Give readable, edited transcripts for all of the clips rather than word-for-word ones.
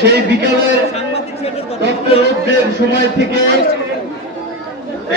সেই বিকালে রৌদ্রের সময় থেকে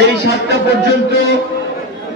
এই 7টা পর্যন্ত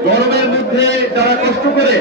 গরমের মধ্যে যারা কষ্ট করে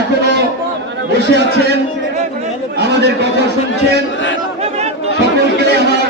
এখনো বসে আছেন, আমাদের কথা শুনছেন, সকলকে আমার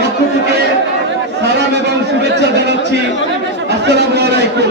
পক্ষ থেকে সালাম এবং শুভেচ্ছা জানাচ্ছি। আসসালামু আলাইকুম।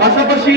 পাশাপাশি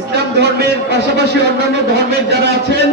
ইসলাম ধর্মের পাশাপাশি অন্যান্য ধর্মের যারা আছেন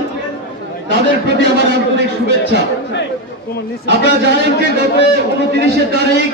তাদের প্রতি আমার আন্তরিক শুভেচ্ছা। আপনারা জানেন যে গত 29 তারিখ,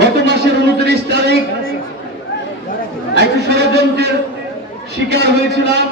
গত মাসের 29 তারিখ একটি ষড়যন্ত্রের শিকার হয়েছিলাম।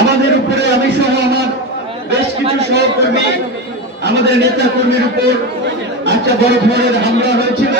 আমাদের উপরে, আমি সহ আমার বেশ কিছু সহকর্মী, আমাদের নেতা কর্মীর উপর একটা বড় ধরনের হামলা হয়েছিল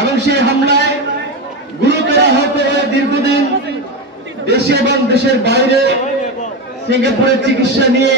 এবং সেই হামলায় গুরুতর আহত হয়ে দীর্ঘদিন দেশে এবং দেশের বাইরে সিঙ্গাপুরের চিকিৎসা নিয়ে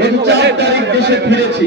গত 4 তারিখ দেশে ফিরেছি।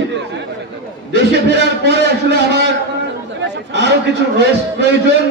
দেশে ফেরার পরে আসলে আমার আরো কিছু রেস্ট প্রয়োজন,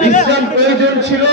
বিশ্রাম প্রয়োজন ছিল,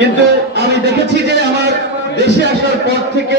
কিন্তু আমি দেখেছি যে আমার দেশে আসার পর থেকে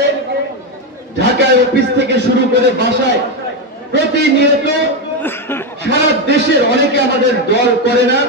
ঢাকায় অফিস থেকে শুরু করে বাসায় প্রতিনিয়ত সারা দেশের অনেকে আমাদের দল করে না,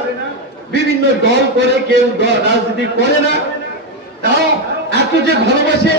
বিভিন্ন দল করে, কেউ রাজনীতি করে না, তাও এত যে ভালোবাসে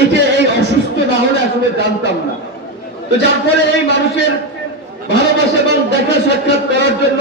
এইটা এই অসুস্থ না হলে আসলে জানতাম না। তো যার ফলে এই মানুষের ভালোবাসা এবং দেখা সাক্ষাৎ করার জন্য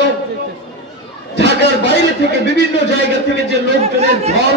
ঢাকার বাইরে থেকে বিভিন্ন জায়গা থেকে যে লোকজনের ঢল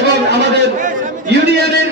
এবং আমাদের ইউনিয়নের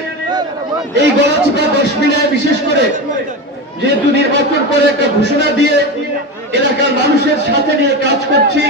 এই গলাচিপা 10 মিনায় বিশেষ করে যেহেতু নির্বাচন করে একটা ঘোষণা দিয়ে এলাকার মানুষের সাথে নিয়ে কাজ করছি,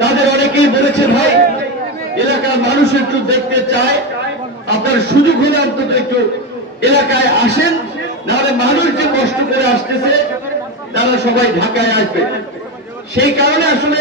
তাদের অনেকেই বলেছে ভাই এলাকার মানুষ একটু দেখতে চায়, আপনার সুযোগ হলে অন্তত একটু এলাকায় আসেন, নাহলে মানুষ যে কষ্ট করে আসতেছে তারা সবাই ঢাকায় আসবে। সেই কারণে আসলে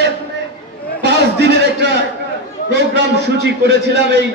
5 দিনের একটা প্রোগ্রাম সূচি করেছিলাম এই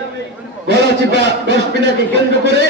গলাচিপা 10 মিনাকে কেন্দ্র করে।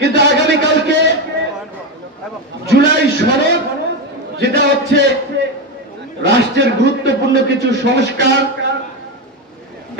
কিন্তু আগামীকালকে জুলাই সনদ, যেটা হচ্ছে রাষ্ট্রের গুরুত্বপূর্ণ কিছু সংস্কার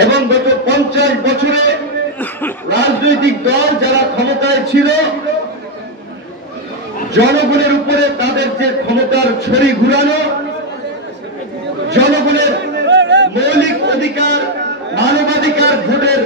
এবং গত 50 বছরে রাজনৈতিক দল যারা ক্ষমতায় ছিল জনগণের উপরে তাদের যে ক্ষমতার ছড়ি ঘুরানো, জনগণের মৌলিক অধিকার, মানবাধিকার, ভোটের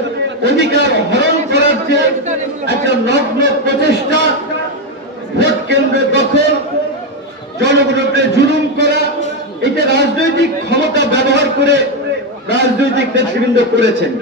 অধিকার হরণ করার যে একটা নগ্ন প্রচেষ্টা, ভোট কেন্দ্র দখল, জনগণের উপরে জুলুম করা, এটা রাজনৈতিক ক্ষমতা ব্যবহার করে রাজনৈতিক নেতৃবৃন্দ করেছেন।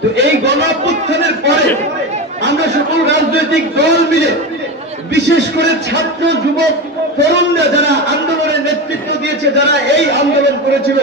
তো এই গণঅভ্যুত্থানের পরে আমরা সকল রাজনৈতিক দল মিলে, বিশেষ করে ছাত্র, যুবক, তরুণরা যারা আন্দোলনের নেতৃত্ব দিয়েছে, যারা এই আন্দোলন করেছিল,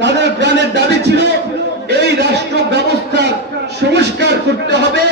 তাদের প্রাণের দাবি ছিল এই রাষ্ট্র ব্যবস্থার সংস্কার করতে হবে,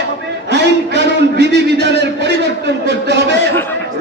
আইন কানুন বিধিবিধানের পরিবর্তন করতে হবে,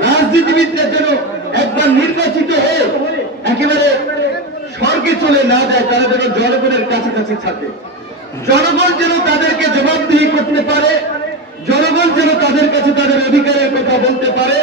রাজনীতিবিদরা যেন একবার নির্বাচিত হয়ে একেবারে স্বর্গে চলে না যায়, তারা যেন জনগণের কাছাকাছি থাকে, জনগণ যেন তাদেরকে জবাবদিহি করতে পারে, জনগণ যেন তাদের কাছে তাদের অধিকারের কথা বলতে পারে।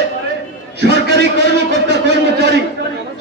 সরকারি কর্মকর্তা কর্মচারী,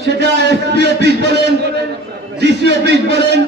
সেটা এসপি অফিস বলেন, ডিসি অফিস বলেন,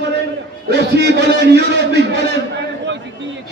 ওসি বলেন, ইউরো অফিস বলেন,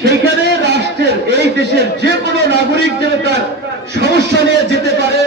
সেইখানে রাষ্ট্রের, এই দেশের যে কোনো নাগরিক যেন তার সমস্যা নিয়ে যেতে পারে,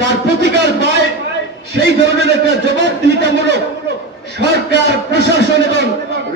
তার প্রতিকার পায়, সেই ধরনের একটা জবাবদিহিতামূলক সরকার, প্রশাসন এবং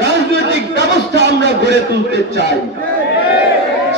রাজনৈতিক ব্যবস্থা আমরা গড়ে তুলতে চাই।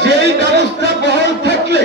সেই ব্যবস্থা বহাল থাকলে,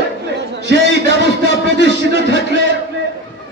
সেই ব্যবস্থা প্রতিষ্ঠিত থাকলে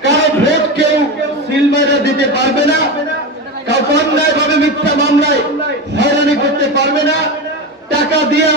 কারো ভোট কেউ সিলমাইরা দিতে পারবে না, কাউকে অন্যায়ভাবে মিথ্যা মামলায় হয়রানি করতে পারবে না, টাকা দিয়া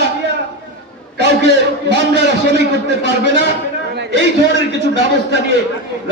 কাউকে মামলার আসামি করতে পারবে না। এই ধরনের কিছু ব্যবস্থা নিয়ে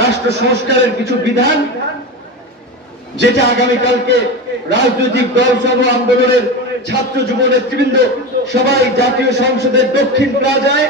রাষ্ট্র সংস্কারের কিছু বিধান, যেটা আগামীকালকে রাজনৈতিক দল সহ আন্দোলনের ছাত্র যুব নেতৃবৃন্দ সবাই জাতীয় সংসদের দক্ষিণ প্লাজায়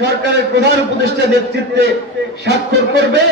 সরকারের প্রধান উপদেষ্টার নেতৃত্বে স্বাক্ষর করবে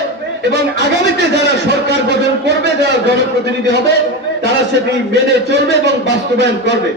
এবং আগামীতে যারা সরকার গঠন করবে, যারা জনপ্রতিনিধি হবে, তারা সেটি মেনে চলবে এবং বাস্তবায়ন করবে।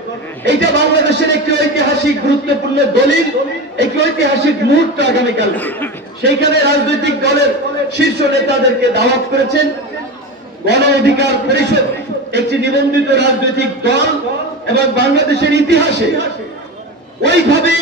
এইটা বাংলাদেশের একটি ঐতিহাসিক গুরুত্বপূর্ণ দলিল, একটি ঐতিহাসিক মুহূর্ত আগামীকালকে। সেইখানে রাজনৈতিক দলের শীর্ষ নেতাদেরকে দাওয়াত করেছেন গণ অধিকার পরিষদ একটি নিবন্ধিত রাজনৈতিক দল এবং বাংলাদেশের ইতিহাসে ওইভাবে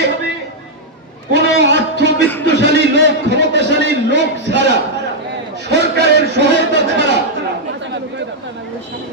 কোন অর্থবিত্তশালী লোক, ক্ষমতাশালী লোক ছাড়া, সরকারের সহায়তা ছাড়া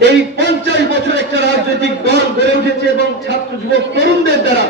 এই 50 বছর একটা রাজনৈতিক দল গড়ে উঠেছে এবং ছাত্র যুবক তরুণদের দ্বারা।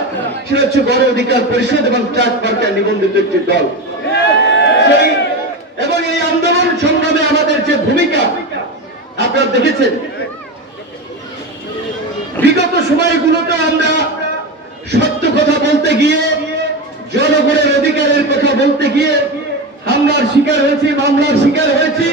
সেটা হচ্ছে গণ অধিকার পরিষদ এবং ট্রাক পার্কের নিবন্ধিত একটি দল। এবং এই আন্দোলন সংগ্রামে আমাদের যে ভূমিকা আপনারা দেখেছেন, বিগত সময়গুলোতে আমরা সত্য কথা বলতে গিয়ে, জনগণের অধিকারের কথা বলতে গিয়ে হামলার শিকার হয়েছি, মামলার শিকার হয়েছি।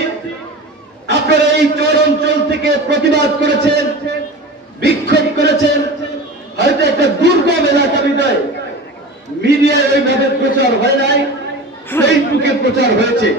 আপনারা এই চর অঞ্চল থেকে প্রতিবাদ করেছেন, বিক্ষোভ করেছেন। হয়তো একটা দুর্গম এলাকা বিদায় মিডিয়ায় ওইভাবে প্রচার হয় নাই, ফেসবুকে প্রচার হয়েছে।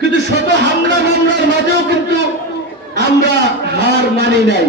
কিন্তু শত হামলা মামলার মাঝেও কিন্তু আমরা হার মানি নাই।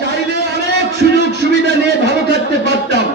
চাইলে অনেক সুযোগ সুবিধা নিয়ে ভালো থাকতে পারতাম,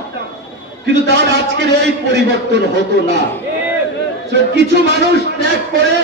কিন্তু তার আজকের এই পরিবর্তন হতো না। কিছু মানুষ ত্যাগ করে,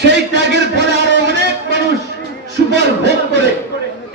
সেই ত্যাগের ফলে আরো অনেক মানুষ সুফল ভোগ করে।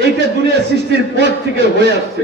এইটা দুনিয়া সৃষ্টির পর থেকে হয়ে আসছে।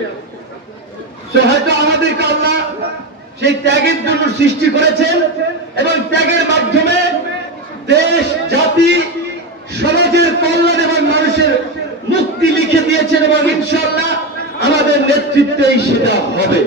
হয়তো আমাদেরকে আল্লাহ সেই ত্যাগের জন্য সৃষ্টি করেছেন এবং ত্যাগের মাধ্যমে দেশ, জাতি, সমাজের কল্যাণ এবং মানুষের মুক্তি লিখে দিয়েছেন এবং ইনশাআল্লাহ আমাদের নেতৃত্বেই সেটা হবে।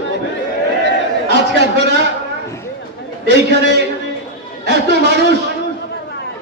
আজকে আপনারা এইখানে এত মানুষ,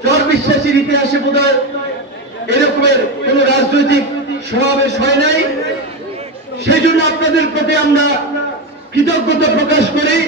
চর বিশ্বাসীর ইতিহাসে বোধহয় এরকমের কোন রাজনৈতিক সমাবেশ হয় নাই। সেই জন্য আপনাদের প্রতি আমরা কৃতজ্ঞতা প্রকাশ করি,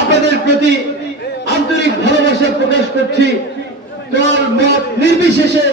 আপনাদের প্রতি আন্তরিক ভালোবাসা প্রকাশ করছি। দল মত নির্বিশেষে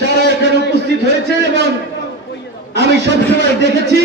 যারা এখানে উপস্থিত হয়েছে, এবং আমি সবসময় দেখেছি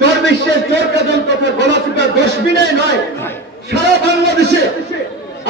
চর বিশ্বাস, চর কাজল তথা গলাচিপা 10 মিনিট নয়, সারা বাংলাদেশে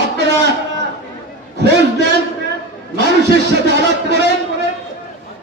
আপনারা খোঁজ দেন, মানুষের সাথে আলাপ করেন,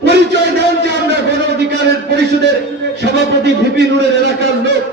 পরিচয় দেন যে আমরা গণ অধিকারের পরিষদের সভাপতি ভিপি নুরের এলাকার লোক।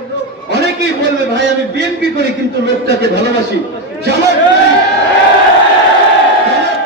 অনেকেই বলবে ভাই আমি বিএনপি করি কিন্তু লোকটাকে ভালোবাসি, জামাত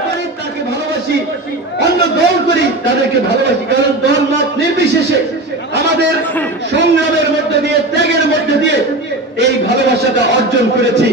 করি তাকে ভালোবাসি, অন্য দল করি তাদেরকে ভালোবাসি। কারণ দল মত নির্বিশেষে আমাদের সংগ্রামের মধ্যে দিয়ে, ত্যাগের মধ্যে দিয়ে এই ভালোবাসাটা অর্জন করেছি।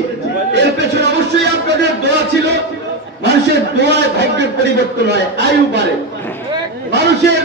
এর পেছনে অবশ্যই আপনাদের দোয়া ছিল। মানুষের দোয়ায় ভাগ্যের পরিবর্তন হয়, আয়ু বাড়ে। মানুষের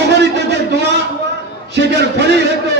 অগণিত যে দোয়া, সেটার ফলেই হয়তো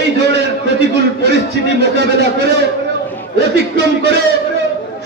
এই ধরনের প্রতিকূল পরিস্থিতি মোকাবেলা করে, অতিক্রম করে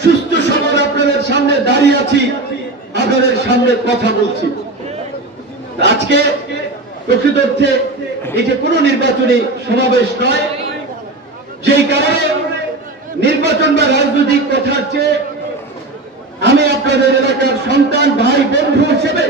সুস্থ সবল আপনাদের সামনে দাঁড়িয়ে আছি, আপনাদের সামনে কথা বলছি। আজকে প্রকৃত অর্থে এই যে কোনো নির্বাচনী সমাবেশ নয়, যেই কারণে নির্বাচন বা রাজনৈতিক কথার চেয়ে আমি আপনাদের এলাকার সন্তান, ভাই, বন্ধু হিসেবে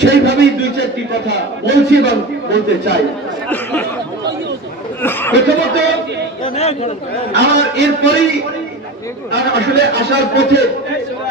সেইভাবেই 2-4টি কথা বলছি এবং বলতে চাই। প্রথমত আমার এরপরেই আসলে আসার পথে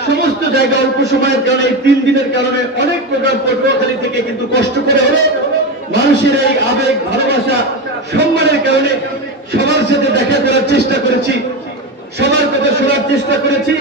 সমস্ত জায়গা অল্প সময়ের কারণে, এই 3 দিনের কারণে অনেক প্রোগ্রাম পটুয়াখালী থেকে কিন্তু কষ্ট করে হলো মানুষের এই আবেগ, ভালোবাসা, সম্মানের কারণে সবার সাথে দেখা করার চেষ্টা করেছি, সবার কথা শোনার চেষ্টা করেছি।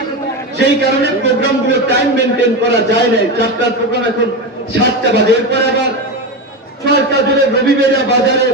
সেই কারণে প্রোগ্রামগুলো টাইম মেনটেন করা যায় নাই। 4টার প্রোগ্রাম এখন 7টা বাজে। এরপর আবার চর কাজলের রবিবেড়া বাজারে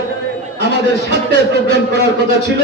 আমাদের 7টায় প্রোগ্রাম করার কথা ছিল,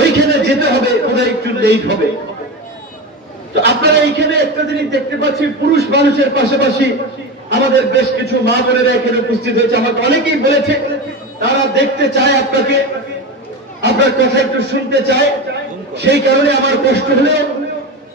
ওইখানে যেতে হবে, কোথায় একটু লেট হবে। তো আপনারা এইখানে একটা জিনিস দেখতে পাচ্ছি, পুরুষ মানুষের পাশাপাশি আমাদের বেশ কিছু মা বোনেরা এখানে উপস্থিত হয়েছে। আমাকে অনেকেই বলেছে তারা দেখতে চায় আপনাকে, আপনার কথা একটু শুনতে চায়। সেই কারণে আমার কষ্ট হলেও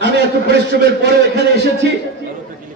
আমি এত পরিশ্রমের পরে এখানে এসেছি।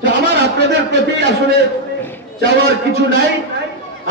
তো আমার আপনাদের প্রতি আসলে চাওয়ার কিছু নাই।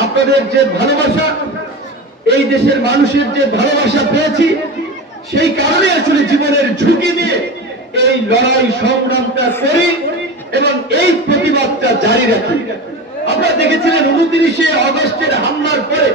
আপনাদের যে ভালোবাসা, এই দেশের মানুষের যে ভালোবাসা পেয়েছি, সেই কারণে আসলে জীবনের ঝুঁকি নিয়ে এই লড়াই সংগ্রামটা করি এবং এই প্রতিবাদটা জারি রাখি। আপনারা দেখেছিলেন 29শে আগস্টের হামলার পরে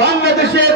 বাংলাদেশের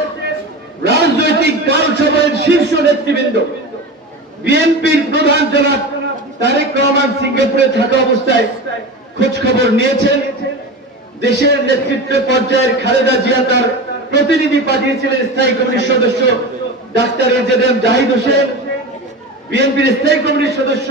রাজনৈতিক দল সময়ের শীর্ষ নেতৃবৃন্দ, বিএনপির প্রধান জনাব তারেক রহমান সিঙ্গাপুরে থাকা অবস্থায় খোঁজ খবর নিয়েছেন। দেশের নেতৃত্ব পর্যায়ের খালেদা জিয়া তার প্রতিনিধি পাঠিয়েছিলেন স্থায়ী কমিটির সদস্য doctor A Z M Zahid Hossain, বিএনপির স্থায়ী কমিটির সদস্য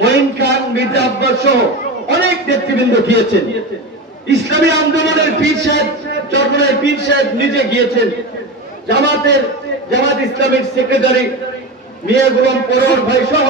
মঈন খান, মির্জা আব্বাস সহ অনেক নেতৃবৃন্দ গিয়েছেন। ইসলামী আন্দোলনের পীর সাহেব, চরমনাই পীর সাহেব নিজে গিয়েছেন। জামাত ইসলামের সেক্রেটারি মিয়া গোলাম পরোয়ার ভাই সহ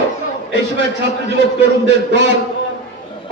এই সময় ছাত্র যুবক তরুণদের দল,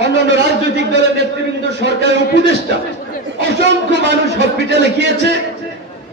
অন্যান্য রাজনৈতিক দলের নেতৃবৃন্দ, সরকারের উপদেষ্টা, অসংখ্য মানুষ হসপিটালে গিয়েছে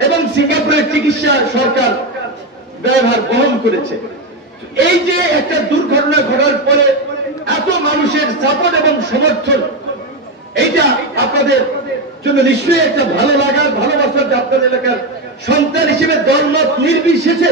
এবং সিঙ্গাপুরের চিকিৎসা সরকার ব্যয়ভার বহন করেছে। এই যে একটা দুর্ঘটনা ঘটার পরে এত মানুষের সাপোর্ট এবং সমর্থন, এইটা আপনাদের জন্য নিশ্চয়ই একটা ভালো লাগার, ভালোবাসার, আপনার এলাকার সন্তান হিসেবে দলমত নির্বিশেষে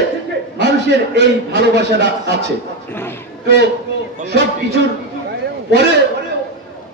মানুষের এই ভালোবাসাটা আছে। তো সবকিছুর পরে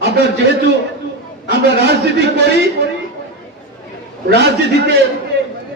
আপনার যেহেতু আমরা রাজনীতি করি, রাজনীতিতে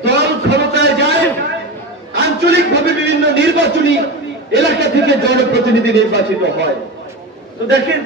দল ক্ষমতায় যায়, আঞ্চলিকভাবে বিভিন্ন নির্বাচনী এলাকা থেকে জনপ্রতিনিধি নির্বাচিত হয়। তো দেখেন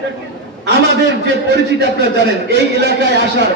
আমাদের যে পরিচিতি আপনারা জানেন, এই এলাকায় আসার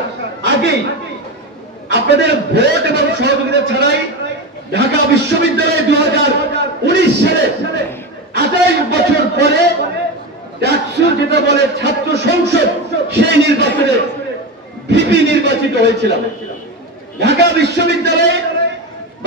আগেই আপনাদের ভোট এবং সহযোগিতা ছাড়াই ঢাকা বিশ্ববিদ্যালয়ে 2019 সালে 28 বছর পরে ডাকসু যেটা বলে ছাত্র সংসদ, সেই নির্বাচনে ভিপি নির্বাচিত হয়েছিলাম। ঢাকা বিশ্ববিদ্যালয়ে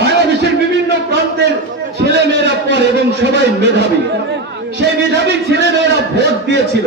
বাংলাদেশের বিভিন্ন প্রান্তের ছেলে মেয়েরা পড়ে এবং সবাই মেধাবী, সেই মেধাবী ছেলে মেয়েরা ভোট দিয়েছিল,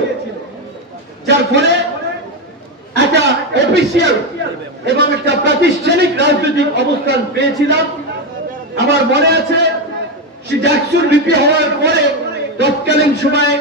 যার ফলে একটা অফিসিয়াল এবং একটা প্রাতিষ্ঠানিক রাজনৈতিক অবস্থান পেয়েছিলাম। আমার মনে আছে ডাকসুর ভিপি হওয়ার পরে তৎকালীন সময়ে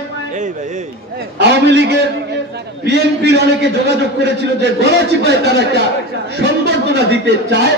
আওয়ামী লীগের, বিএনপির অনেকে যোগাযোগ করেছিল যে গলাচিপায় তারা একটা সংবর্ধনা দিতে চায়।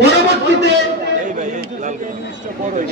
পরবর্তীতে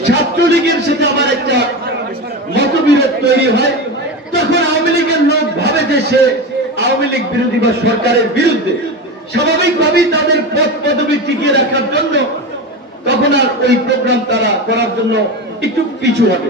ছাত্রলীগের সাথে আবার একটা মতবিরোধ তৈরি হয়। তখন আওয়ামী লীগের লোক ভাবে যে সে আওয়ামী লীগ বিরোধী বা সরকারের বিরুদ্ধে, স্বাভাবিকভাবেই তাদের পদ পদবি টিকিয়ে রাখার জন্য তখন আর ওই প্রোগ্রাম তারা করার জন্য একটু পিছু হবে।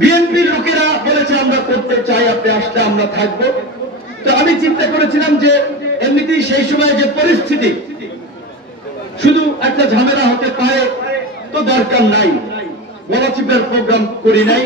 বিএনপির লোকেরা বলেছে আমরা করতে চাই, আপনি আসলে আমরা থাকবো। তো আমি চিন্তা করেছিলাম যে এমনিতেই সেই সময় যে পরিস্থিতি, শুধু একটা ঝামেলা হতে পারে, তো দরকার নাই, গলাচিপার প্রোগ্রাম করি নাই।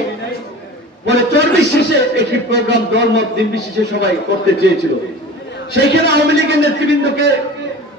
পরে চর্বিশ শেষে একটি প্রোগ্রাম দলমত নির্বিশেষে সবাই করতে চেয়েছিল। সেইখানে আওয়ামী লীগের নেতৃবৃন্দকে,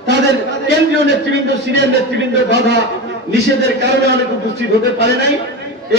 তাদের কেন্দ্রীয় নেতৃবৃন্দ, সিনিয়র নেতৃবৃন্দ বাধা নিষেধের কারণে অনেক উপস্থিত হতে পারে নাই।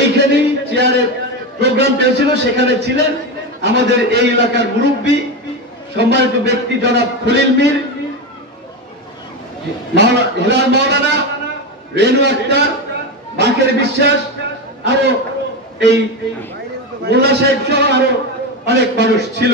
এইখানেই চেয়ারের প্রোগ্রাম পেয়েছিল, সেখানে ছিলেন আমাদের এই এলাকার মুরব্বী সম্মানিত ব্যক্তি জনাব খলিল মীর, হিলাল মাওলানা, রেনু আক্তার, বাকের বিশ্বাস, আরো এই মোল্লা সাহেব সহ আরো অনেক মানুষ ছিল।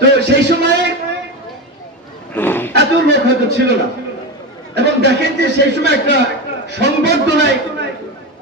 তো সেই সময়ে এত লোক হয়তো ছিল না, এবং দেখেন যে সেই সময় একটা সংবর্ধনায়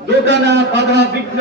দোটানা, বাধা, বিঘ্ন,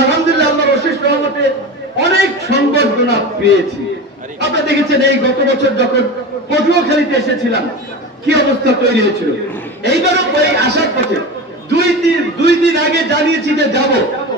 আলহামদুলিল্লাহ আল্লাহর অশেষ রহমতে অনেক সংবর্ধনা পেয়েছি। আপনারা দেখেছেন এই গত বছর যখন পটুয়াখালীতে এসেছিলাম কি অবস্থা তৈরি হয়েছিল। এইবারও ওই আসার পথে দুই দিন আগে জানিয়েছি যে যাব,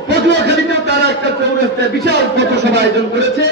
পটুয়াখালীতেও তারা একটা চৌরাস্তায় বিশাল পথসভা আয়োজন করেছে।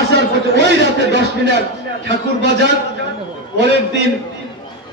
আসার পথে ওই রাতে 10 মিনিট ঠাকুর বাজার, পরের দিন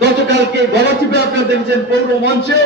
গতকালকে গলাচিপে আপনারা দেখছেন পৌর মঞ্চে,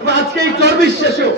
এবং আজকে এই চর্বিশ শেষেও।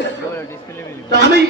তো আমি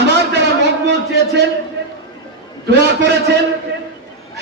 আমার যারা মঙ্গল চেয়েছেন, দোয়া করেছেন,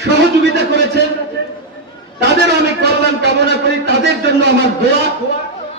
সহযোগিতা করেছেন, তাদেরও আমি কল্যাণ কামনা করি। তাদের জন্য আমার দোয়া,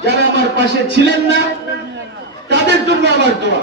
যারা আমার পাশে ছিলেন না তাদের জন্য আমার দোয়া।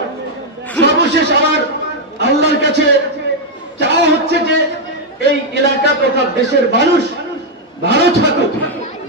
সর্বশেষ আমার আল্লাহর কাছে চাওয়া হচ্ছে যে এই এলাকা তথা দেশের মানুষ ভালো থাকুক,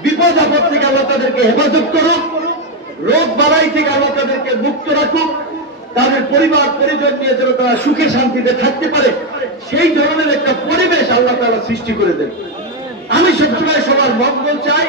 বিপদ আপদ থেকে আল্লাহ তাদেরকে হেফাজত করুক, রোগ বালাই থেকে আল্লাহ তাদেরকে মুক্ত রাখুক, তাদের পরিবার পরিজন নিয়ে যেন তারা সুখে শান্তিতে থাকতে পারে, সেই ধরনের একটা পরিবেশ আল্লাহ তাআলা সৃষ্টি করে দেন। আমি সবসময় সবার মঙ্গল চাই,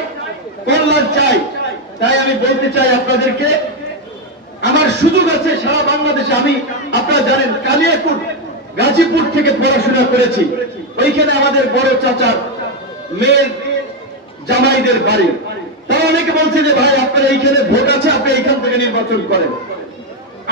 কল্যাণ চাই। তাই আমি বলতে চাই আপনাদেরকে, আমার সুযোগ আছে সারা বাংলাদেশে। আমি আপনারা জানেন কালিয়াকুট, গাজীপুর থেকে পড়াশোনা করেছি। ওইখানে আমাদের বড় চাচার মেয়ের জামাইদের বাড়ি। তারা অনেকে বলছে যে ভাই আপনার এইখানে ভোট আছে, আপনি এইখান থেকে নির্বাচন করেন।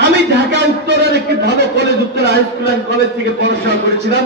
আমি ঢাকা উত্তরের একটি ভালো কলেজ, উত্তর হাই স্কুল অ্যান্ড কলেজ থেকে পড়াশোনা করেছিলাম।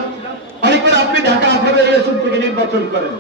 অনেকবার আপনি ঢাকা আফাবের ইলেকশন থেকে নির্বাচন করেন।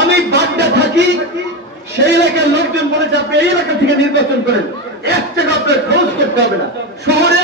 আমি বাড্ডা থাকি, সেই এলাকার লোকজন বলেছে আপনি এই এলাকা থেকে নির্বাচন করেন, 1 টাকা আপনার খরচ করতে হবে না। শহরে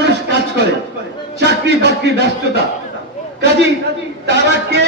মানুষ কাজ করে, চাকরি বাকরি ব্যস্ততা, কাজী তারা কে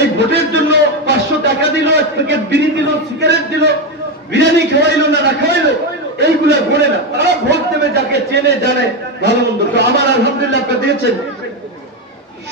এই ভোটের জন্য 500 টাকা দিল, এক প্যাকেট বিড়ি দিল, সিগারেট দিল, বিরিয়ানি খাওয়াইলো না না খাওয়াইলো, এইগুলো ঘোরে না। তারা ভোট দেবে যাকে চেনে জানে ভালো মন্দ। তো আমার আলহামদুলিল্লাহ আপনারা দিয়েছেন,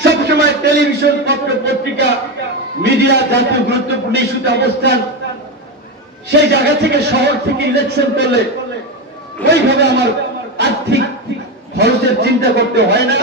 সবসময় টেলিভিশন, পত্র পত্রিকা, মিডিয়া জাতীয় গুরুত্বপূর্ণ ইস্যুতে অবস্থান, সেই জায়গা থেকে শহর থেকে ইলেকশন করলে ওইভাবে আমার আর্থিক খরচের চিন্তা করতে হয় না,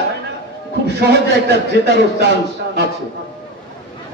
খুব সহজে একটা জেতারও চান্স আছে।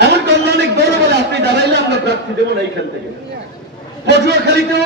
এমনকি অন্য অনেক দল বলে আপনি দাঁড়াইলে আমরা প্রার্থী দেবো না এইখান থেকে। পটুয়াখালীতেও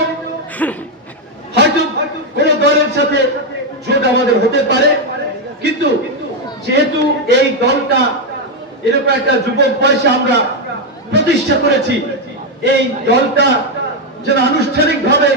হয়তো কোন দলের সাথে জোট আমাদের হতে পারে, কিন্তু যেহেতু এই দলটা এরকম একটা যুবক বয়সে আমরা প্রতিষ্ঠা করেছি, এই দলটা যেন আনুষ্ঠানিক ভাবে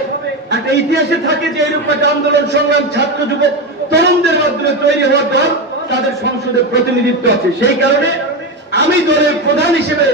একটা ইতিহাসে থাকে যে এরকম একটা আন্দোলন সংগ্রাম ছাত্র যুবক তরুণদের মাধ্যমে তৈরি হওয়ার দল, তাদের সংসদে প্রতিনিধিত্ব আছে। সেই কারণে আমি দলের প্রধান হিসেবে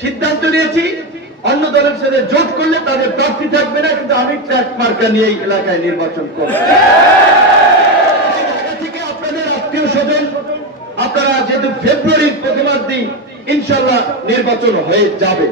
সিদ্ধান্ত নিয়েছি, অন্য দলের সাথে জোট করলে তাদের প্রার্থী থাকবে না, কিন্তু আমি ট্রাক মার্কা নিয়ে এই এলাকায় নির্বাচন করব। থেকে আপনাদের আত্মীয় স্বজন আপনারা যেহেতু ফেব্রুয়ারির প্রথমার্ধে ইনশাল্লাহ নির্বাচন হয়ে যাবে।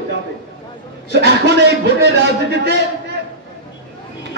এখন এই ভোটের রাজনীতিতে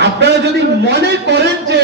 আপনারা যদি মনে করেন যে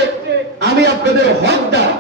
আমি আপনাদের হকদার,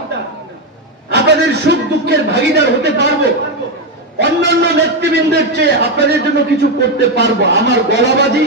আপনাদের সুখ দুঃখের ভাগিদার হতে পারবো, অন্যান্য নেতৃবৃন্দের চেয়ে আপনাদের জন্য কিছু করতে পারবো, আমার গলাবাজি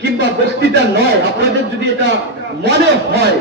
কিংবা বক্তৃতা নয়, আপনাদের যদি এটা মনে হয়,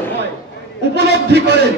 উপলব্ধি করেন,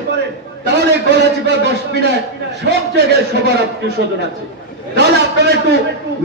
তাহলে গলাচিপা 10 মিনায় সব জায়গায় সবার আত্মীয় স্বজন আছে, তাহলে আপনারা একটু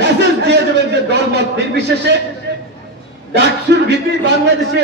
মেসেজ দিয়ে দেবেন যে দলমত নির্বিশেষে ডাকসুর ভিত্তি বাংলাদেশে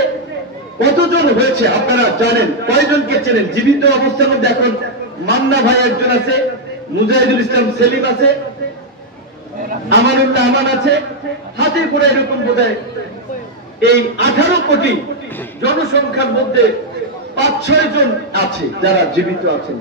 কতজন হয়েছে আপনারা জানেন, কয়জনকে চেনেন। জীবিত অবস্থার মধ্যে এখন মান্না ভাই একজন আছে, মুজাহিদুল ইসলাম সেলিম আছে, আমানুল্লাহ আমান আছে, হাতে করে এরকম বোধহয় এই 18 কোটি জনসংখ্যার মধ্যে 5-6 জন আছে যারা জীবিত আছেন।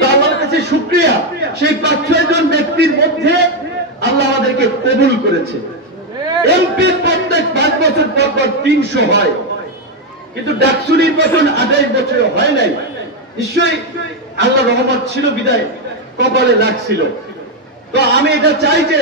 তো আমার কাছে শুকরিয়া, সেই 5-6 জন ব্যক্তির মধ্যে আল্লাহ আমাদেরকে কবুল করেছে। এমপির প্রত্যেক 5 বছর পর পর 300 হয়, কিন্তু ডাকসু নির্বাচন 28 বছরে হয় নাই। নিশ্চয়ই আল্লাহ রহমত ছিল বিদায় কপালে লাগছিল। তো আমি এটা চাই যে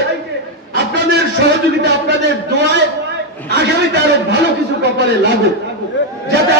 আপনাদের সহযোগিতা, আপনাদের দোয়ায় আগামীতে আরো ভালো কিছু কপালে লাগুক, যাতে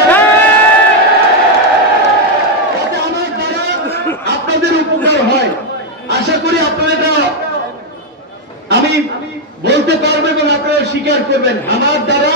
আমার দ্বারা আপনাদের উপকার হয়। আশা করি আপনারা, আমি বলতে পারবো এবং আপনারা স্বীকার করবেন, আমার দ্বারা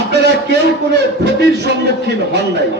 আপনারা কেউ কোনো ক্ষতির সম্মুখীন হন নাই,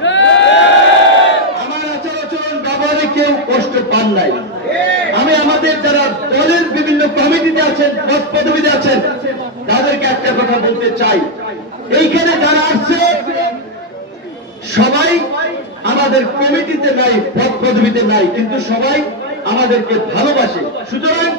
আমার আচার আচরণ ব্যবহারে কেউ কষ্ট পান নাই। আমি আমাদের যারা দলের বিভিন্ন কমিটিতে আছেন, পদ পদবিতে আছেন, তাদেরকে একটা কথা বলতে চাই, এইখানে যারা আসছে সবাই আমাদের কমিটিতে নাই, পদ পদবিতে নাই, কিন্তু সবাই আমাদেরকে ভালোবাসে। সুতরাং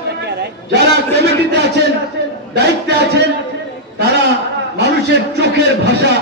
যারা কমিটিতে আছেন, দায়িত্বে আছেন, তারা মানুষের চোখের ভাষা,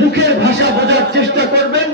মুখের ভাষা বোঝার চেষ্টা করবেন,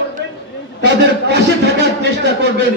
তাদের পাশে থাকার চেষ্টা করবেন।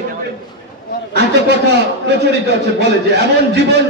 একটা কথা প্রচলিত আছে, বলে যে এমন জীবন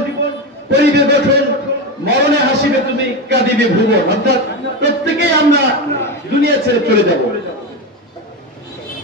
করিবে গঠন, মরণে হাসিবে তুমি কাঁদিবে ভুবন। অর্থাৎ প্রত্যেকেই আমরা দুনিয়া ছেড়ে চলে যাব,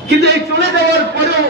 কিন্তু এই চলে যাওয়ার পরেও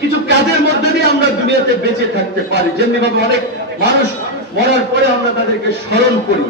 কিছু কাজের মধ্যে দিয়ে আমরা দুনিয়াতে বেঁচে থাকতে পারি। যেমনি ভাবে অনেক মানুষ মরার পরে আমরা তাদেরকে স্মরণ করি।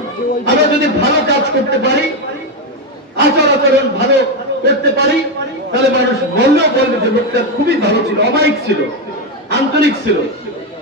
আমরা যদি ভালো কাজ করতে পারি, আচার আচরণ ভালো করতে পারি, তাহলে মানুষ বললেও বলবে যে লোকটা খুবই ভালো ছিল, অমায়িক ছিল, আন্তরিক ছিল।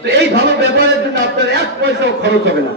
তো এই ভালো ব্যবহারের জন্য আপনার 1 পয়সাও খরচ হবে না,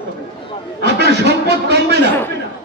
আপনার সম্পদ কমবে না,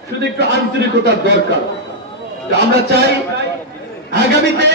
শুধু একটু আন্তরিকতার দরকার। তো আমরা চাই আগামীতে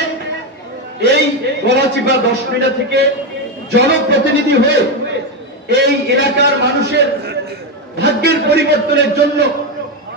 এই গলাচিপা 10 মিনা থেকে জনপ্রতিনিধি হয়ে এই এলাকার মানুষের ভাগ্যের পরিবর্তনের জন্য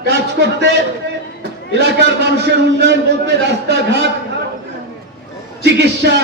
কাজ করতে, এলাকার মানুষের উন্নয়ন বলতে রাস্তাঘাট, চিকিৎসা,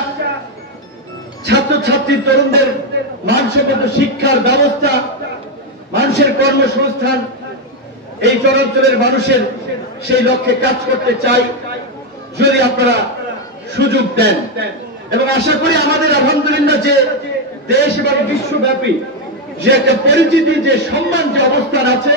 ছাত্রছাত্রী তরুণদের মানসম্মত শিক্ষার ব্যবস্থা, মানুষের কর্মসংস্থান, এই চরাঞ্চলের মানুষের সেই লক্ষ্যে কাজ করতে চাই, যদি আপনারা সুযোগ দেন। এবং আশা করি আমাদের আলহামদুলিল্লাহ যে দেশ এবং বিশ্বব্যাপী যে একটা পরিচিতি, যে সম্মান, যে অবস্থান আছে,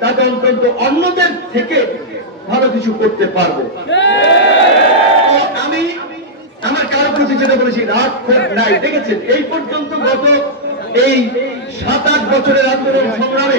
তাতে অন্তত অন্যদের থেকে ভালো কিছু করতে পারবে। আমি আমার কারো প্রতি যেটা বলেছি রাগ ক্ষোভ নাই। দেখেছেন এই পর্যন্ত গত এই 7-8 বছরের আন্দোলন সংগ্রামে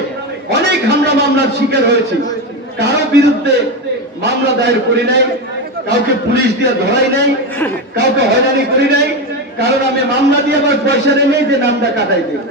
অনেক হামলা মামলার শিকার হয়েছি, কারো বিরুদ্ধে মামলা দায়ের করি নাই, কাউকে পুলিশ দিয়ে ধরাই নাই, কাউকে হয়রানি করি নাই, কারণ আমি মামলা দিয়ে আমার পয়সা নেই যে নামটা কাটাই দিই,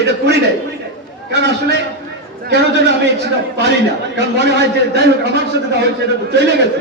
এটা করি নাই। কারণ আসলে কেন যেন আমি সেটা পারি না, কারণ মনে হয় যে যাই হোক আমার সাথে যা হয়েছে এটা তো চলে গেছে,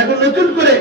এখন নতুন করে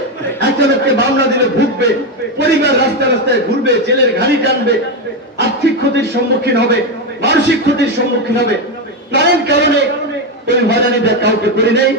একটা লোককে মামলা দিলে ভুগবে, পরিবার রাস্তায় রাস্তায় ঘুরবে, জেলের ঘাড়ি টানবে, আর্থিক ক্ষতির সম্মুখীন হবে, মানসিক ক্ষতির সম্মুখীন হবে। প্রাণের কারণে ওই হয়রানিটা কাউকে করি নাই,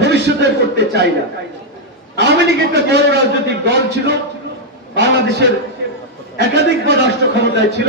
ভবিষ্যতে করতে চাই না। আওয়ামী লীগ একটা বড় রাজনৈতিক দল ছিল, বাংলাদেশের একাধিকবার রাষ্ট্র ক্ষমতায় ছিল।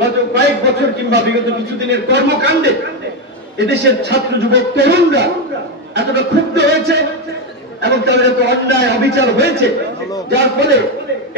গত কয়েক বছর কিংবা বিগত কিছুদিনের কর্মকাণ্ডে এদেশের ছাত্র যুবক তরুণরা এতটা ক্ষুব্ধ হয়েছে এবং তাদের এত অন্যায় অবিচার হয়েছে, যার ফলে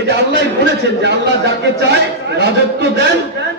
এটা আল্লাহ বলেছেন যে আল্লাহ যাকে চায় রাজত্ব দেন,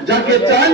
যাকে চান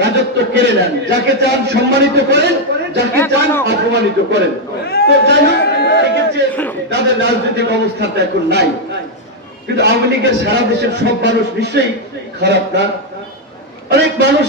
রাজত্ব কেড়ে নেন, যাকে চান সম্মানিত করেন, যাকে চান অপমানিত করেন। তো যাই হোক, সেক্ষেত্রে তাদের রাজনৈতিক অবস্থাটা এখন নাই। কিন্তু আওয়ামী লীগের সারা দেশের সব মানুষ নিশ্চয়ই খারাপ না, অনেক মানুষ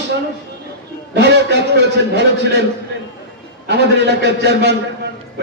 ভালো কাজ করেছেন, ভালো ছিলেন। আমাদের এলাকার চেয়ারম্যান,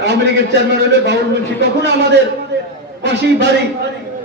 আওয়ামী লীগের চেয়ারম্যান হলে বাউল মুন্সি, কখনো আমাদের পাশেই বাড়ি,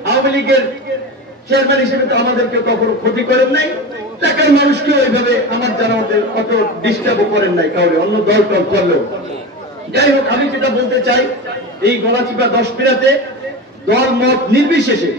আওয়ামী লীগের চেয়ারম্যান হিসেবে তো আমাদেরকে কখনো ক্ষতি করেন নাই, এলাকার মানুষকে ওইভাবে আমার জানা মতে কত ডিস্টার্বও করেন নাই কাউরে, অন্য দল টল করলেও। যাই হোক, আমি যেটা বলতে চাই, এই গলাচিপা 10 মিনিটে দল মত নির্বিশেষে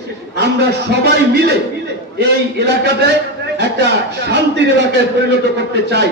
আমরা সবাই মিলে এই এলাকাতে একটা শান্তির এলাকায় পরিণত করতে চাই,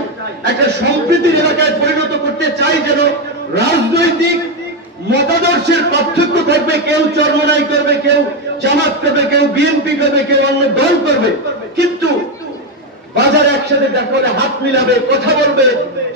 একটা সম্প্রীতির এলাকায় পরিণত করতে চাই, যেন রাজনৈতিক মতাদর্শের পার্থক্য থাকবে, কেউ চরমনাই করবে, কেউ জামাত করবে, কেউ বিএনপি করবে, কেউ অন্য দল করবে, কিন্তু বাজারে একসাথে দেখা হলে হাত মিলাবে, কথা বলবে,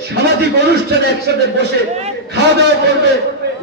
সামাজিক অনুষ্ঠানে একসাথে বসে খাওয়া দাওয়া করবে,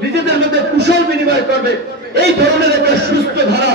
নিজেদের মধ্যে কুশল বিনিময় করবে। এই ধরনের একটা সুস্থ ধারা,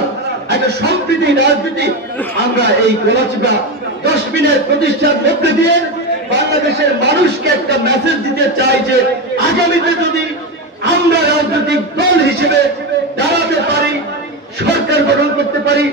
একটা সম্প্রীতি রাজনীতি আমরা এই গলাচিপা 10 মিনিট প্রতিষ্ঠার মধ্যে দিয়ে বাংলাদেশের মানুষকে একটা মেসেজ দিতে চাই যে আগামীতে যদি আমরা রাজনৈতিক দল হিসেবে দাঁড়াতে পারি, সরকার গঠন করতে পারি,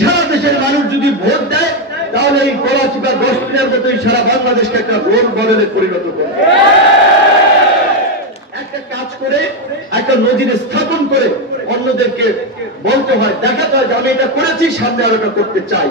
সারা দেশের মানুষ যদি ভোট দেয়, তাহলে এই গলাচিপা 10 মিনিটের মতোই সারা বাংলাদেশকে একটা রোল মডেলে পরিণত করবে। একটা কাজ করে, একটা নজির স্থাপন করে অন্যদেরকে বলতে হয়, দেখাতে হয় যে আমি এটা করেছি, সামনে আরো এটা করতে চাই।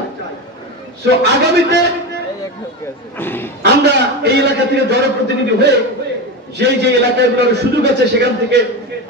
সো আগামীতে আমরা এই এলাকা থেকে জনপ্রতিনিধি হয়ে যে যে এলাকাগুলোর সুযোগ আছে সেখান থেকে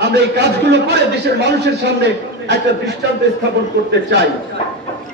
আমরা এই কাজগুলো করে দেশের মানুষের সামনে একটা দৃষ্টান্ত স্থাপন করতে চাই।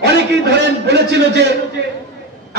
অনেকেই ধরেন বলেছিল যে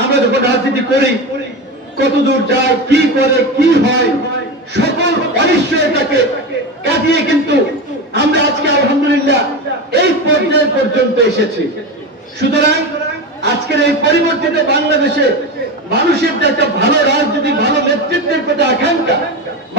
আমরা যখন রাজনীতি করি কতদূর যায়, কি করে, কি হয়, সকল অনিশ্চয়তাকে কাটিয়ে কিন্তু আমরা আজকে আলহামদুলিল্লাহ এই পর্যায় পর্যন্ত এসেছি। সুতরাং আজকের এই পরিবর্তিত বাংলাদেশে মানুষের যে একটা ভালো রাজনীতি, ভালো নেতৃত্বের প্রতি আকাঙ্ক্ষা,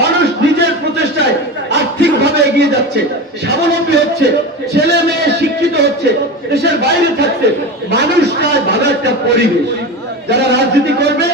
মানুষ নিজের প্রচেষ্টায় আর্থিকভাবে এগিয়ে যাচ্ছে, স্বাবলম্বী হচ্ছে, ছেলে মেয়ে শিক্ষিত হচ্ছে, দেশের বাইরে থাকছে, মানুষ চায় ভালো একটা পরিবেশ। যারা রাজনীতি করবে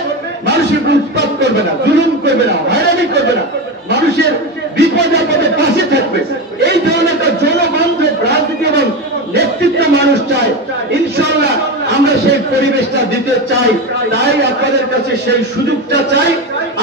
মানুষের উৎপাত করবে না, জুলুম করবে না, হয়রানি করবে না, মানুষের বিপদ আপদে পাশে থাকবে, এই ধরনের একটা জনবান্ধব রাজনীতি এবং নেতৃত্ব মানুষ চায়। ইনশাআল্লাহ আমরা সেই পরিবেশটা দিতে চাই, তাই আপনাদের কাছে সেই সুযোগটা চাই।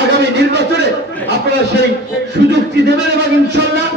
আগামী নির্বাচনে আপনারা সেই সুযোগটি দেবেন এবং ইনশাআল্লাহ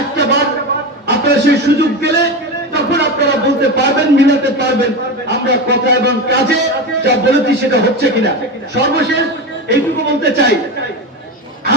একটা বার আপনারা সেই সুযোগ দিলে তখন আপনারা বলতে পারবেন, মিলাতে পারবেন আমরা কথা এবং কাজে যা বলেছি সেটা হচ্ছে কিনা। সর্বশেষ এইটুকু বলতে চাই,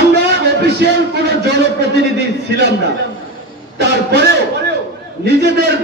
আমরা অফিসিয়াল কোন জনপ্রতিনিধি ছিলাম না, তারপরেও নিজেদের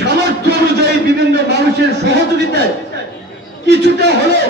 সামর্থ্য অনুযায়ী বিভিন্ন মানুষের সহযোগিতায় কিছুটা হলেও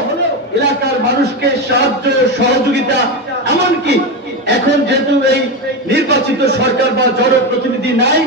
এলাকার মানুষকে সাহায্য সহযোগিতা, এমনকি এখন যেহেতু এই নির্বাচিত সরকার বা জনপ্রতিনিধি নাই,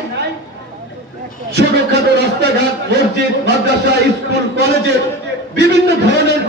ছোটখাটো রাস্তাঘাট, মসজিদ, মাদ্রাসা, স্কুল, কলেজে বিভিন্ন ধরনের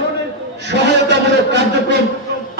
সহায়তামূলক কার্যক্রম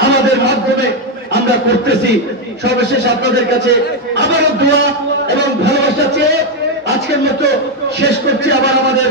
আমাদের মাধ্যমে আমরা করতেছি। সর্বশেষ আপনাদের কাছে আবারও দোয়া এবং ভালোবাসা চেয়ে আজকের মতো শেষ করছি। আবার আমাদের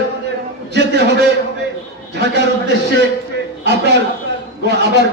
যেতে হবে ঢাকার উদ্দেশ্যে, আপনার আবার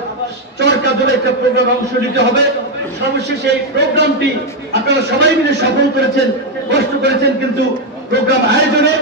চরকাদরে একটা প্রোগ্রাম অংশ নিতে হবে। সর্বশেষ এই প্রোগ্রামটি আপনারা সবাই মিলে সফল করেছেন, কষ্ট করেছেন, কিন্তু প্রোগ্রাম আয়োজনে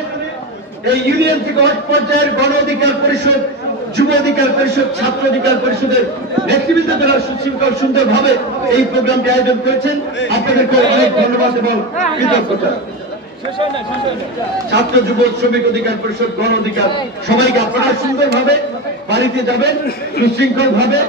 এই ইউনিয়ন থেকে ওয়ার্ড পর্যায়ের গণ অধিকার পরিষদ, যুব অধিকার পরিষদ, ছাত্র অধিকার পরিষদের নেতৃবৃন্দ যারা সুশৃঙ্খল সুন্দরভাবে এই প্রোগ্রামটি আয়োজন করেছেন, আপনাদেরকে অনেক ধন্যবাদ এবং কৃতজ্ঞতা। ছাত্র, যুব, শ্রমিক অধিকার পরিষদ, গণ অধিকার সবাইকে আপনারা সুন্দরভাবে বাড়িতে যাবেন সুশৃঙ্খল ভাবে।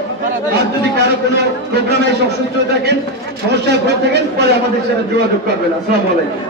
আর যদি কারো কোনো প্রোগ্রামে অসুস্থ থাকেন, সমস্যায় পড়ে থাকেন, পরে আমাদের সাথে যোগাযোগ করবেন। আসসালামু আলাইকুম।